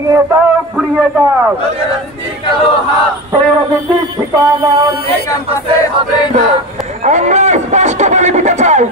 ভেঙে দাও, পুড়িয়ে দাও, রাজনীতির ঠিকানা আমরা স্পষ্ট বলে দিতে চাই,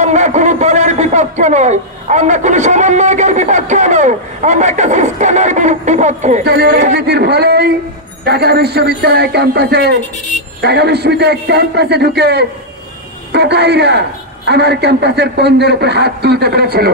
আমরা কোন দলের বিপক্ষে নই, আমরা কোন সমন্বয়কের বিপক্ষে নই, আমরা একটা সিস্টেমের বিপক্ষে। দলীয় রাজনীতির ফলেই ঢাকা বিশ্ববিদ্যালয় ক্যাম্পাসে ঢুকে টোকাইরা আমার ক্যাম্পাসের বন্ধের উপর হাত তুলতে পেরেছিল।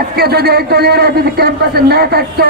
আজকে যদি এই দলীয় রাজনীতি ক্যাম্পাসে না থাকতো,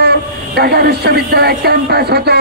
ঢাকা বিশ্ববিদ্যালয় ক্যাম্পাস হতো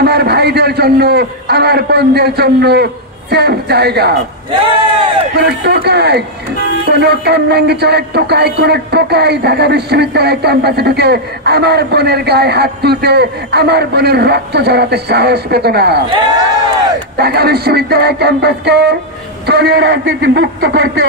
আমার ভাইদের জন্য, আমার বোনদের জন্য সেফ জায়গা। কোন টোকাই, কোন কামরাঙ্গি চলে টোকাই, কোন টোকাই ঢাকা বিশ্ববিদ্যালয় ক্যাম্পাসে ঢুকে আমার বোনের গায়ে হাত তুলতে, আমার বোনের রক্ত ঝরাতে সাহস পেত না। ঢাকা বিশ্ববিদ্যালয় ক্যাম্পাসকে দলীয় রাজনীতি মুক্ত করতে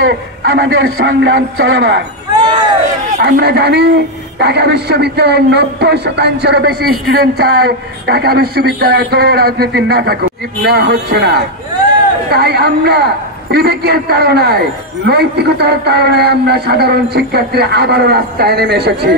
আমাদের সংগ্রাম চলমান। আমরা জানি ঢাকা বিশ্ববিদ্যালয়ের 90% বেশি স্টুডেন্ট চায় ঢাকা বিশ্ববিদ্যালয়ে দলীয় রাজনীতি না থাকুক, না হচ্ছে না। তাই আমরা বিবেকের তাড়নায়, নৈতিকতার তাড়নায় আমরা সাধারণ শিক্ষার্থীরা আবারও রাস্তায় নেমে এসেছি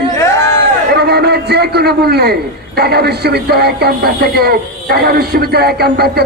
এবং আমরা যে কোনো মূল্যে ঢাকা বিশ্ববিদ্যালয় ক্যাম্পাসকে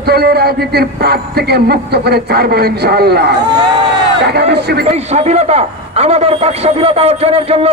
দলীয় রাজনীতির পাঠ থেকে মুক্ত করে ছাড়বো ইনশাআল্লাহ। ঢাকা বিশ্ববিদ্যালয় স্বাধীনতা, আমাদের বাক স্বাধীনতা অর্জনের জন্য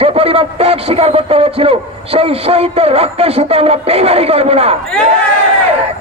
যে পরিমাণ ত্যাগ স্বীকার করতে হয়েছিল, সেই শহীদদের রক্তের সাথে আমরা বেইমানি করবো না।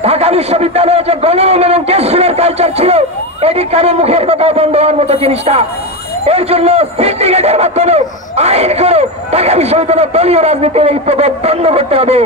ঢাকা বিশ্ববিদ্যালয়ে যে গণরুম এবং কেসরুমের কালচার ছিল, এটি কারো মুখের কথা বন্ধ হওয়ার মতো জিনিসটা। এর জন্য সিন্ডিকেটের মাধ্যমে আইন করে ঢাকা বিশ্ববিদ্যালয়ের দলীয় রাজনীতির এই প্রভাব বন্ধ করতে হবে।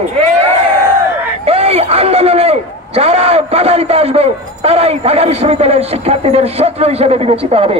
এই আন্দোলনে যারা বাধা দিতে আসবে, তারাই ঢাকা বিশ্ববিদ্যালয়ের শিক্ষার্থীদের শত্রু হিসেবে বিবেচিত হবে।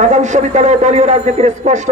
ঢাকা বিশ্ববিদ্যালয়ের দলীয় রাজনীতির স্পষ্ট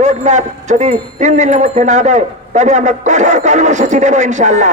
রোডম্যাপ যদি 3 দিনের মধ্যে না দেয়, তবে আমরা কঠোর কর্মসূচি দেবো ইনশাআল্লাহ।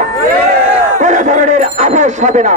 কোন ধরনের আপোষ হবে না।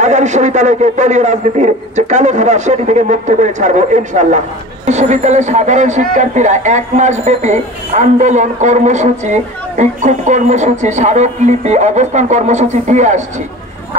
ঢাকা বিশ্ববিদ্যালয়কে দলীয় রাজনীতির যে কালো ধরা, সেটি থেকে মুক্ত করে ছাড়বো ইনশাআল্লাহ। বিশ্ববিদ্যালয়ের সাধারণ শিক্ষার্থীরা 1 মাস ব্যাপী আন্দোলন কর্মসূচি, বিক্ষোভ কর্মসূচি, স্মারকলিপি, অবস্থান কর্মসূচি দিয়ে আসছি।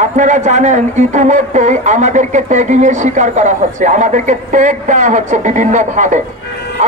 আপনারা জানেন ইতিমধ্যেই আমাদেরকে ট্যাগিং এর শিকার করা হচ্ছে, আমাদেরকে ট্যাগ দেওয়া হচ্ছে বিভিন্ন ভাবে।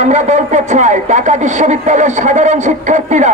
আমরা বলতে চাই ঢাকা বিশ্ববিদ্যালয়ের সাধারণ শিক্ষার্থীরা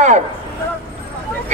আর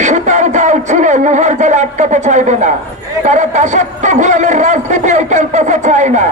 সুতার জাল ছিঁড়ে লোহার জালে আটকাতে চাইবে না। তারা দাসত্ব গোলামের রাজনীতি এই ক্যাম্পাসে চায় না।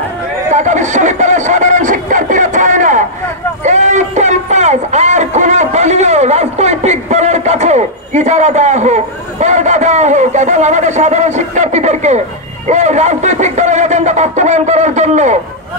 ঢাকা বিশ্ববিদ্যালয়ের সাধারণ শিক্ষার্থীরা চায় না এই ক্যাম্পাস আর কোন দলীয় রাজনৈতিক দলের কাছে ইজারা দেওয়া হোক, বর্গা দেওয়া হোক এবং আমাদের সাধারণ শিক্ষার্থীদেরকে এই রাজনৈতিক দলের এজেন্ডা বাস্তবায়ন করার জন্য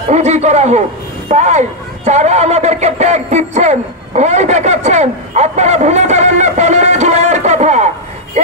পুঁজি করা হোক। তাই যারা আমাদেরকে ট্যাগ দিচ্ছেন, ভয় দেখাচ্ছেন, আপনারা ভুলে যাবেন না 15 জুলাইয়ের কথা।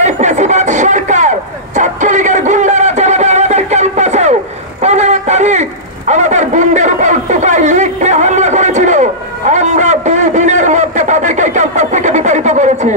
এই পেশিবাদ সরকার, ছাত্রলীগের গুন্ডারা যেভাবে আমাদের ক্যাম্পাসে 15 তারিখ আমাদের গুন্ডের উপর টোকাই লিক দিয়ে হামলা করেছিল, আমরা 2 দিনের মধ্যে তাদেরকে ক্যাম্পাস থেকে বিতাড়িত করেছি।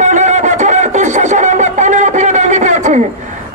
15 বছরের দুঃশাসন আমরা 15 দিনে ভেঙে দিয়েছি।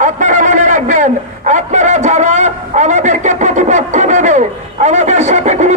আপনারা মনে রাখবেন, আপনারা যারা আমাদেরকে প্রতিপক্ষ ভেবে আমাদের সাথে কোন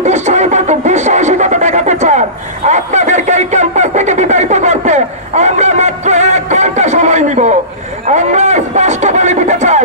দুঃসাহসিকতা দেখাতে চান, আপনাদেরকে এই ক্যাম্পাস থেকে বিতাড়িত করতে আমরা মাত্র 1 ঘন্টা সময় নিব। আমরা স্পষ্ট বলে দিতে চাই,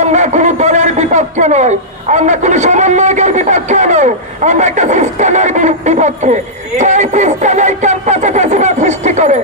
আমরা কোন দলের বিপক্ষে নই, আমরা কোন সমন্বয়কের বিপক্ষে নই, আমরা একটা সিস্টেমের বিপক্ষে। যেই সিস্টেম এই ক্যাম্পাসে বেশিরভাগ সৃষ্টি করে,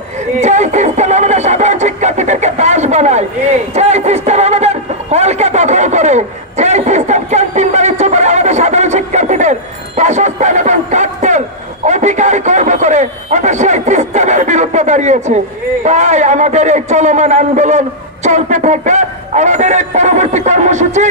যেই সিস্টেম আমাদের সাধারণ শিক্ষার্থীদেরকে দাস বানায়, যেই সিস্টেম আমাদের হলকে দখল করে, যেই সিস্টেম ক্যান্টিন বাণিজ্য করে আমাদের সাধারণ শিক্ষার্থীদের বাসস্থান এবং কার্টেল অধিকার গর্ব করে, আমরা সেই সিস্টেমের বিরুদ্ধে দাঁড়িয়েছি। তাই আমাদের এই চলমান আন্দোলন চলতে থাকবে। আমাদের এই পরবর্তী কর্মসূচি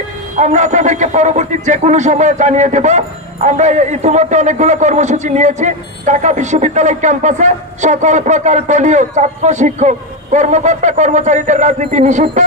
আমরা আপনাদেরকে পরবর্তী যে কোনো সময়ে জানিয়ে দেব। আমরা ইতিমধ্যে অনেকগুলো কর্মসূচি নিয়েছি। ঢাকা বিশ্ববিদ্যালয় ক্যাম্পাসে সকল প্রকার দলীয়, ছাত্র, শিক্ষক, কর্মকর্তা, কর্মচারীদের রাজনীতি নিষিদ্ধ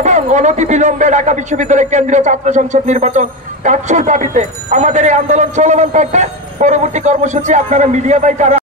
এবং অনতিবিলম্বে ঢাকা বিশ্ববিদ্যালয় কেন্দ্রীয় ছাত্র সংসদ নির্বাচন ডাকসুর দাবিতে আমাদের এই আন্দোলন চলমান থাকবে। পরবর্তী কর্মসূচি আপনারা মিডিয়া ভাই যারা